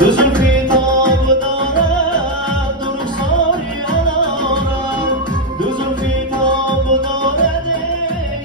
دو زلفی تاب دارد دو رخساری علارد دو زلفی تاب دارد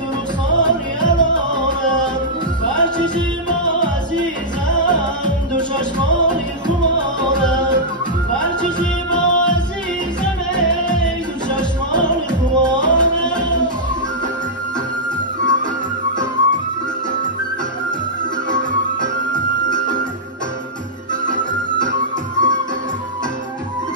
دو رخساری علارد هر چیزی ما عزیزم دو چشمانی خمارد هر چیزی ما عزیزم دو چشمانی خمارد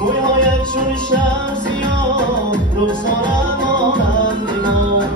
مویهایت چون شمسیان رخسارم مانند امام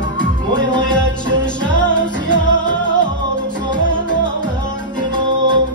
مویهایت چون شمسیان رخسارم مانند امام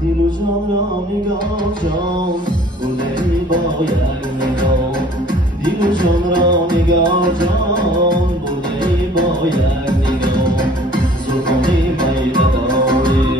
دل و جان را نگاه جان برده ای با یک نگاه دل و جان را نگاه جان برده ای با یک نگاه زلفانی میده داری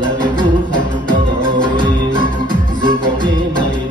لب پرخنده داری زلفانی میده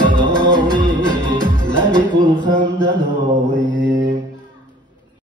لب پرخنده داری